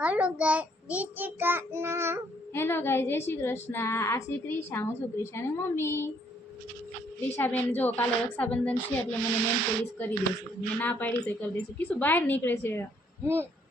Hello guys नीचे काटना hello ગાય જય શ્રી કૃષ્ણ. આ શ્રી ક્રિશા, હું છું ક્રિશાની મમ્મી. ક્રિશાબેન જો કાલે રક્ષાબંધન છે એટલે મને નેલ પોલિશ કરી દેશે. મેં ના પાડી તો કરી દેશે. કીશું બહાર નીકળે છે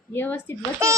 વ્યવસ્થિત વચ્ચે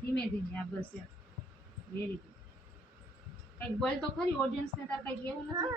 ધીમે ધીમે. આ બસ વેરી ગુડ. કઈક બોલ તો ખરી ઓડિયન્સ ને. તાર કઈક એવું નથી?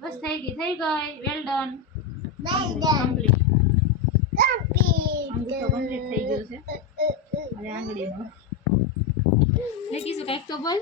બસ થઈ ગઈ વેલ ડન. કમ્પ્લીટ અંગૂઠો કમ્પ્લીટ થઈ ગયો છે. હવે આંગળીનો ને કીશું કઈક તો બોલ.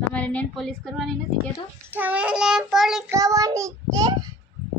તમારે નેલ પોલિશ કરવાની નથી કેતો? તમે નેલ પોલિશ કરવાની છે?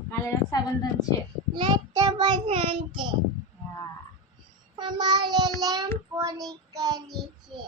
કાલે રક્ષાબંધન છે. રક્ષાબંધન છે. હા, તમારે નેલ પોલિશ કરવી છે.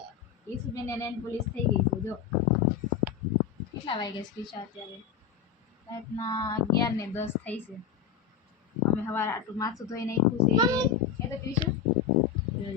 ઈસુબેન નેલ પોલિશ થઈ ગઈ છે. જો કેટલા વાગ્યા છે ક્રિશા? અત્યારે રાતના 11:10 થઈ છે. અમે સવારે આટલું માથું ધોઈ નાખ્યું છે. એ તો ક્રિશા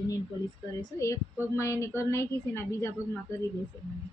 નેલ પોલિશ કરે છે. એક પગમાં એને કરી નાખી છે ને બીજા પગમાં કરી દેશે મને.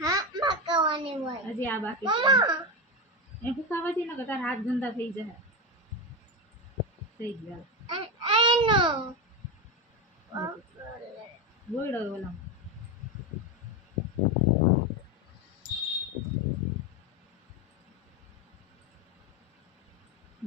હાથમાં કરવાની હોય. હજી આ બાકી છે. એ ફૂકાવાથી ને તારા હાથ ગંદા થઈ જાય. થઈ ગયા આનો ગોળો ઓલા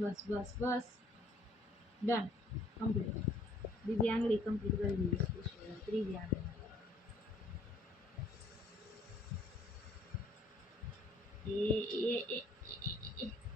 બસ બસ બસ ડન કમ્પ્લીટ. બીજી આંગળી કમ્પ્લીટ કરી દીધી. ત્રીજી આંગળી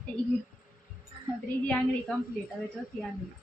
થઈ ગયું. ત્રીજી આંગળી કમ્પ્લીટ. હવે ચોથી આંગળી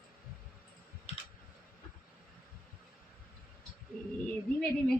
ધીમે ધીમે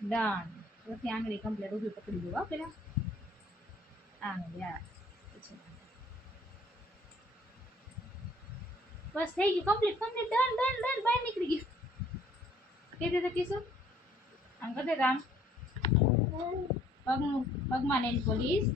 ડન. ચોથી આંગળી કમ્પ્લીટ. ઊભી પકડી દો પેલા આંગળી. બસ થઈ ગયું complete complete. Done done done. બહાર નીકળી ગયું. કહી દે તો કીશું આમ કરી દે. આમ પગમાં નેલ પોલિશ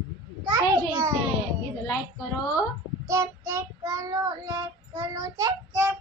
થઈ ગઈ છે. કીધું લાઈક કરો, ચેક કરો, લાઈક કરો, ચેક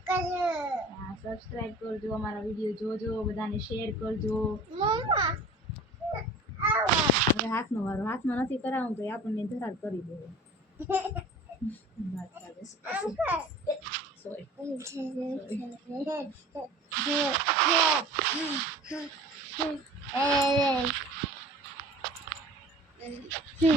કરો. હા સબસ્ક્રાઇબ કરજો. અમારા વિડીયો જોજો. બધાને શેર કરજો. મમ્મા હવે હાથનો વારો. હાથમાં નથી કરાવું તો આપણને ધરાર કરી દેવો.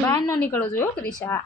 બહાર ન નીકળવો જોઈએ ક્રિશા.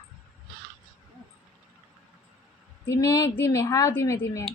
ધીમે ધીમે. હાવ ધીમે ધીમે.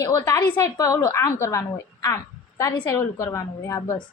એ તારી સાઈડ પર ઓલું આમ કરવાનું હોય. આમ તારી સાઈડ ઓલું કરવાનું હોય. હા બસ.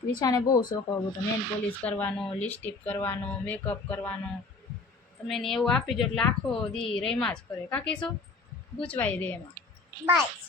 ક્રિશાને બહુ શોખ હોય બધો નેલ પોલિશ કરવાનો, લિપસ્ટિક કરવાનો, મેકઅપ કરવાનો. તમે એને એવું આપી દો એટલે આખો દી રહીમાં જ કરે. કાકીશું ગૂંચવાઈ રહે એમાં. બસ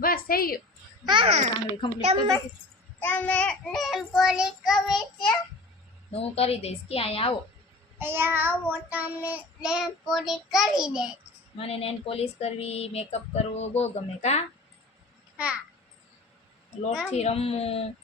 બસ થઈ ગયું. આંગળી કમ્પ્લીટ કરી દીધી. તમે નેલ પોલિશ કરવી છે? હું કરી દઈશ. ક્યાં અહીંયા આવો. અહીંયા આવો તમે નેલ પોલિશ કરી દે. મને નેલ પોલિશ કરવી, મેકઅપ કરવો બહુ ગમે. કા હા લોટથી રમવું.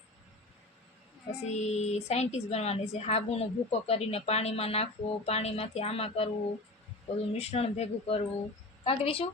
પછી સાયન્ટિસ્ટ બનવાની છે. હાબુનો ભૂકો કરીને પાણીમાં નાખવો, પાણીમાંથી આમાં કરવું, બધું મિશ્રણ ભેગું કરવું. કા કરીશું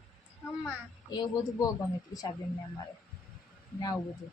એવું બધું બહુ ગમે ક્રિશાબેનને અમારે ને આવું બધું.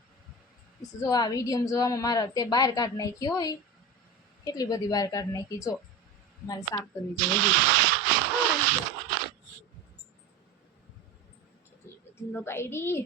જો આ વિડીયો જોવામાં મારે તે બહાર કાઢી નાખી હોય. કેટલી બધી બહાર કાઢી નાખી. જો મારે સાફ કરવી જોઈએ. કેટલી બધી નો કાઢી.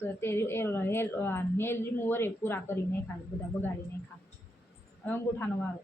તો તે નેલ રિમૂવર પૂરા કરી નાખ્યા. બધા બગાડી નાખ્યા. અંગૂઠાનો વારો.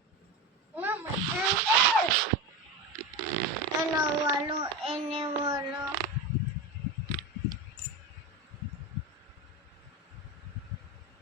એનો વાલો એને વાલો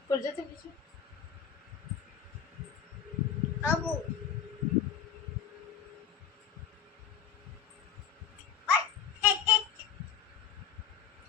પર જશે બીજું આબુ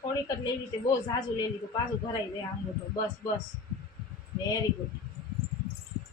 થોડીક જ લઈ લીધી. બહુ ઝાઝુ લઈ લીધું. પાછું ભરાઈ જાય આંગળો. બસ બસ વેરી ગુડ.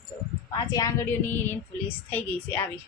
તો 5 આંગળીઓની નેલ પોલિશ થઈ ગઈ છે. આવી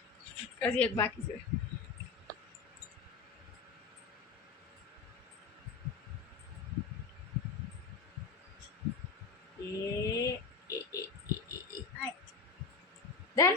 હજી એક બાકી છે. ડન.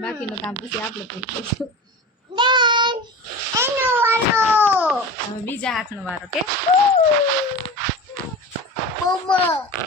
બાકીનું કામ પછી આપણે કરીશું. ડન એનો વાલો હવે બીજા હાથનો વારો કે બોબો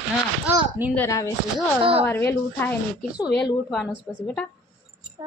હા નીંદર આવે છે જો હવે સવારે વહેલું ઉઠાય નહીં કીધું વહેલું ઉઠવાનું છે પછી બેટા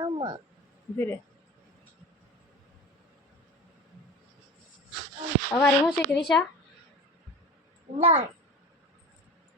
મમ્મા ધીરે સવારે શું છે ક્રિશા ડન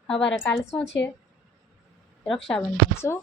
સવારે કાલે શું છે રક્ષાબંધન શું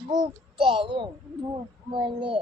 બુક તેરું બુક મને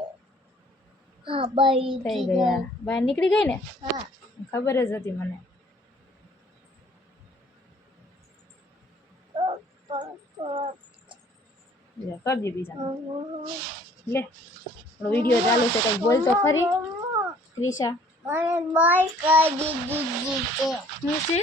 હા બાઈ થઈ ગયા બહાર નીકળી ગઈ ને હા ખબર જ હતી મને લે, કરજે બીજા લે આપણો વિડીયો ચાલુ છે કંઈક બોલ તો ખરી ક્રિશા મને બાય કરી દીધી છે શું છે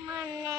મને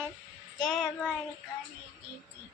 તે બાય કરી દીધી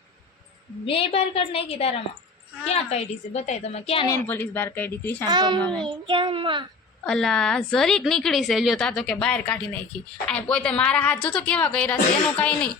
બે બાર કાઢ નાખી તારામાં ક્યાં કાઢી છે બતાય તમે ક્યાં નેન પોલીસ બાર કાઢી ક્રિશા પગમાં જમા અલા જરીક નીકળી છે લ્યો તા તો કે બહાર કાઢી નાખી આ પોતે મારા હાથ જોતો કેવા કર્યા છે એનું કાંઈ નહીં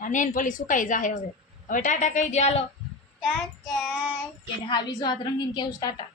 આ નેન પોલીસ સુકાઈ જાય હવે હવે ટાટા કહી દો હાલો ટાટા કે હા બીજો હાથ રંગીને કેવું છે ટાટા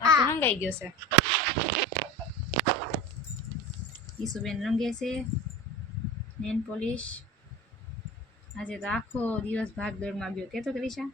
આ તો રંગાઈ ગયો છે ઈસુબેન રંગે છે નેન પોલીસ આજે તો આખો દિવસ ભાગદોડમાં ગયો કેતો ક્રિશા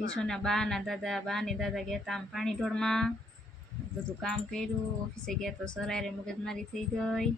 ઈશુના બા ને દાદા ગયા તા આમ પાણી ઢોળમાં બધું કામ કર્યું ઓફિસે ગયા તો સરાયરે મગજમારી થઈ ગઈ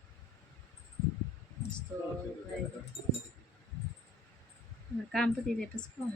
તો કામ પતી જાય પછી કોણ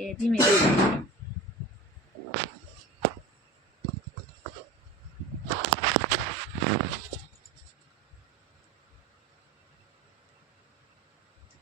એ ધીમે ધીમે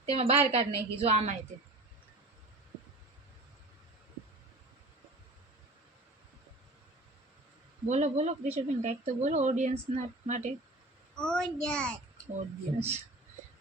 તેમાં બહાર કાઢ નાખી જો આમાં તે બોલો બોલો ક્રિશુબેન કાંઈક તો બોલો ઓડિયન્સ માટે ઓડિયન્સ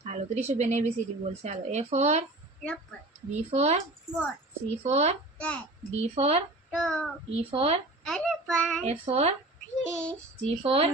હાલો ક્રિશુબેન એબીસીડી બોલશે hello A for rubber B for ball C for ટેટ D for તો E for elephant F for fish G for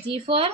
G for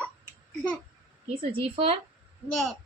કીશું G for નેટ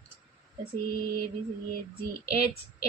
પછી B C G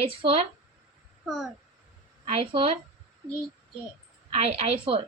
H for for I for જીકે I for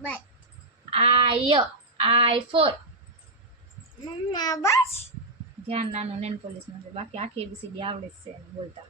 બસ I for મમ્મા બસ ધ્યાન નાનું નેન પોલીસમાં છે બાકી આખી એબીસીડી આવડે જ છે એને બોલતા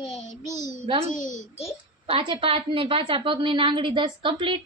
એ બી ગમ. સી ડી પાંચે પાંચ ને પાછા પગની ને આંગળી 10 કમ્પ્લીટ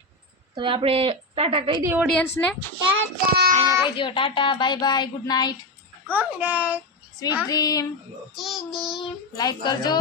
તો હવે આપણે ટાટા કહી દઈએ ઓડિયન્સને ટાટા અહીંયા કહી દો Tata bye bye good night good night sweet dream TD like કરજો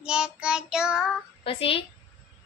દેખાડો પછી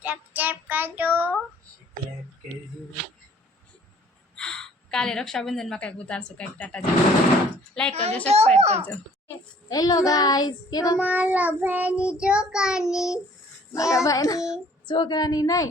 સબસ્ક્રાઇબ કરજો કાલે રક્ષાબંધનમાં કંઈક ઉતારશું કંઈક ટાટા લાઈક કરજો સબસ્ક્રાઇબ કરજો હેલો ગાઈઝ કે તમારા ભાઈની જોકાની મારા ભાઈ છોકરાની નહીં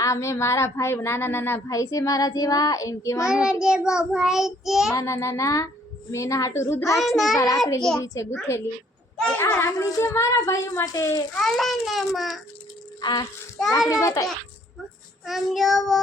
આ મેં મારા ભાઈ નાના ભાઈ છે મારા જેવા એમ મારા કહેવાનું જેવો ભાઈ છે નાના મેં એના હાટું રુદ્રાક્ષની રાખડી લીધી છે ગુથેલી આ રાખડી છે મારા ભાઈઓ માટે અલે ને માં આ રાખડી બતાય આમ જોવો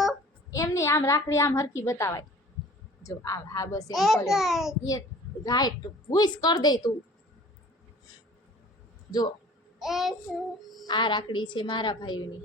એમની આમ રાખડી આમ હરકી બતાવાય જો આમ હા બસ એમ એ બોલે એ રાઈટ ભૂસ કર દે તું જો આ રાખડી છે મારા ભાઈઓની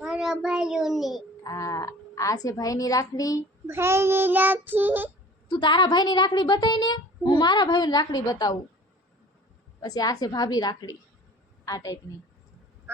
મારા ભાઈઓની આ છે ભાઈની રાખડી ભાઈની રાખી તું તારા ભાઈની રાખડી બતાવી ને હું મારા ભાઈની રાખડી બતાવું પછી આ છે ભાભી રાખડી આ ટાઈપની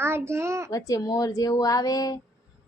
આ છે વચ્ચે મોર જેવું આવે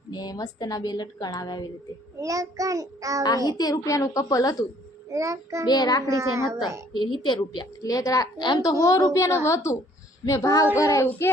ને મસ્તના બે લટકણ આવે આવી રીતે લકન આ આવે 70 રૂપિયાનું કપલ હતું લકન બે રાખડી છે ને હતા એ 70 રૂપિયા એટલે એક એમ તો 100 રૂપિયાનું હતું મેં ભાવ કરાવ્યું કે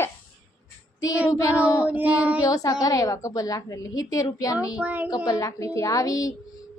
30 રૂપિયા ઓછા કરાવ્યા કપલ રાખડી એટલે 70 રૂપિયાની કપલ રાખડીથી આવી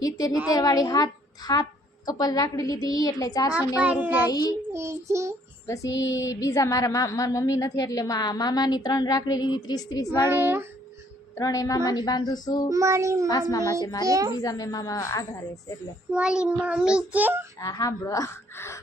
70 વાળી હાથ કપલ રાખડી લીધી ઈ એટલે 490 રૂપિયા ઈ પછી બીજા મારા મમ્મી નથી એટલે મામાની 3 રાખડી લીધી 30 વાળી 3 મામાની બાંધું છું મારી 5 મામા છે મારે બીજા મેં મામા આઘારે છે એટલે મારી મમ્મી છે હા સાંભળો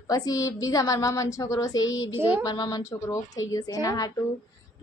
પછી બીજા મારા મામાનો છોકરો છે એ બીજો એક મારા મામાનો છોકરો ઓફ થઈ ગયો છે એના હાટું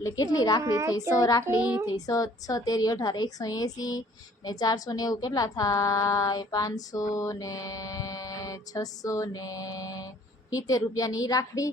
એટલે કેટલી રાખડી થઈ? 100 રાખડી થઈ. 6 તેરી 18 180 ને 490 કેટલા થાય? 500 ને 600 ને 70 રૂપિયાની ઈ રાખડી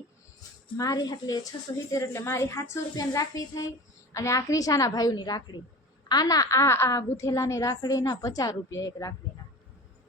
મારી. એટલે 670 એટલે મારી 700 રૂપિયાની રાખડી થઈ. અને આ ક્રિશાના ભાઈઓની રાખડી, આના આ ગુથેલાની રાખડીના 50 રૂપિયા એક રાખડીના.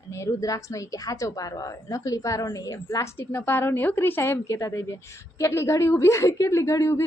અને રુદ્રાક્ષનો ઈ કે સાચો પારો આવે, નકલી પારો નહીં, એમ પ્લાસ્ટિકનો પારો નહીં. એવું ક્રિશા એમ કહેતા હતા બે. કેટલી ઘડી ઊભી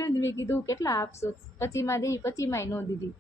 રહી. મેં કીધું કેટલા આપશો? 25માં દેવી, 25માં ન દીધી.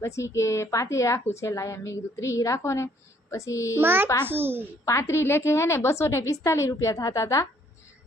પછી કે 35 રાખું છેલ્લા, એમ. મેં કીધું 30 રાખો ને. પછી 35 લેખે હે ને 245 રૂપિયા થતા હતા.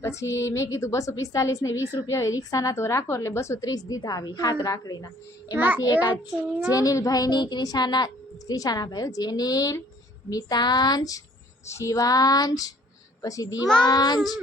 પછી મેં કીધું 245 ને 20 રૂપિયા રિક્ષાના તો રાખો, એટલે 230 દીધા આવી 7 રાખડીના. એમાંથી એક આ જેનિલભાઈની, ક્રિશાના ભાઈઓ જેનિલ, મિતાંશ, શિવાંશ, પછી દિવાંશ,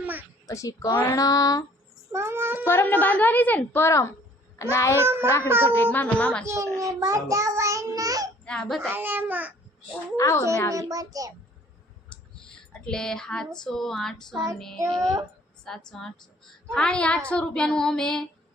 પછી કર્ણ, પરમને બાંધવાની છે ને પરમ. અને આ એક રાખડી ઘટે મામા હા બતાય આવો ને આવી. એટલે 700 800 ને 700 800 800 રૂપિયાનું અમે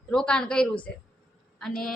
રોકાણ કર્યું છે. અને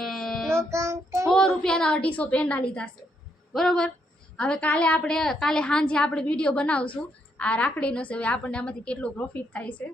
100 રૂપિયાના 250 પેંડા લીધા છે. બરોબર. હવે કાલે સાંજે આપણે વિડીયો બનાવશું આ રાખડીનો છે. હવે આપણને આમાંથી કેટલો પ્રોફિટ થાય છે.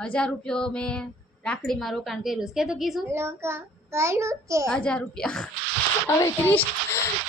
1000 રૂપિયા મેં રાખડીમાં રોકાણ કર્યું છે. કે તો કીધું 1000 રૂપિયા. હવે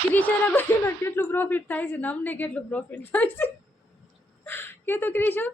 ક્રિશાના ભાઈનો કેટલું પ્રોફિટ થાય છે ને અમને કેટલું પ્રોફિટ થાય છે કે તો ક્રિશુ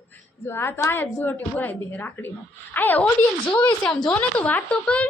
જો આ તો આયા જોટી બોલાઈ દે રાખડીમાં. આયા ઓડિયન્સ જોવે છે, આમ જો ને તું વાત તો કર.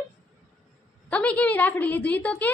તમે કેવી રાખડી લીધું ઈ તો કે.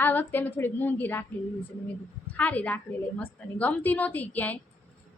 આ વખતે મેં થોડીક મોંઘી રાખડી લીધી છે. મેં કીધું સારી રાખડી લઈ, મસ્તની. ગમતી નહોતી ક્યાંય,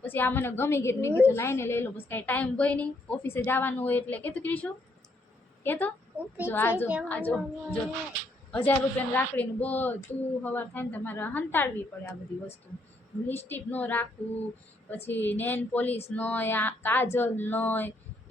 પછી આ મને ગમી ગઈ. મેં કીધું લાઈને લઈ લો. પછી કાંઈ ટાઈમ ગઈ નહીં, ઓફિસે જવાનું હોય એટલે. કે તો ક્રિશુ કે તો જો આ જો 1000 રૂપિયાની રાખડીનું બધું હવાર થાય ને તમારે હંતાડવી પડે આ બધી વસ્તુ. લિપસ્ટિક ન રાખવું, પછી નેન પોલિશ નય, કાજલ નય,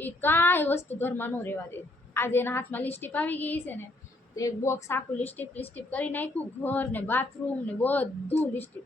એ કાંઈ વસ્તુ ઘરમાં ન રહેવા દે. આજે એના હાથમાં લિપસ્ટિક આવી ગઈ છે ને તો એક બોક્સ આખું લિપસ્ટિક કરી નાખ્યું. ઘર ને બાથરૂમ ને બધું લિપસ્ટિક.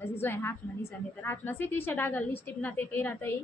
હજી જો હાથમાં નિશાન નહીં. હાથમાં છે ટી શર્ટ આગળ લિપસ્ટિક ના તે કર્યા હતા એ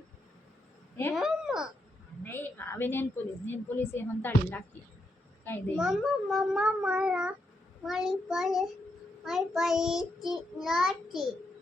નહીં. હવે નેન પોલિશ એ હંતાડી રાખી કાંઈ દે.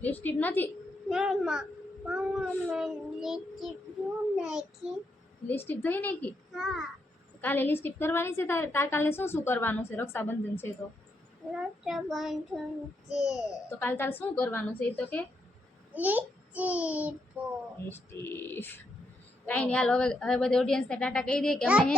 લિપસ્ટિક નથી. લિપસ્ટિક થઈ નાખી. કાલે લિપસ્ટિક કરવાની છે તાર કાલે શું કરવાનું છે? રક્ષાબંધન છે તો કાલે તારે શું કરવાનું છે? એ તો કે લિપસ્ટિક. કાંઈ નહીં. હાલ હવે બધી ઓડિયન્સને ટાટા કહી દે કે અમે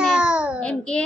એમ કે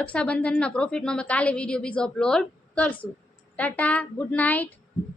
રક્ષાબંધનના પ્રોફિટનો અમે કાલે વિડીયો બીજો અપલોડ કરશું. Tata, good night.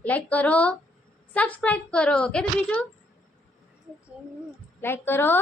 લાઈક કરો, સબસ્ક્રાઇબ કરો. કે બીજું લાઈક કરો,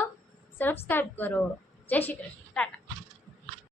સબસ્ક્રાઇબ કરો. જય શ્રી કૃષ્ણ. ટાટા.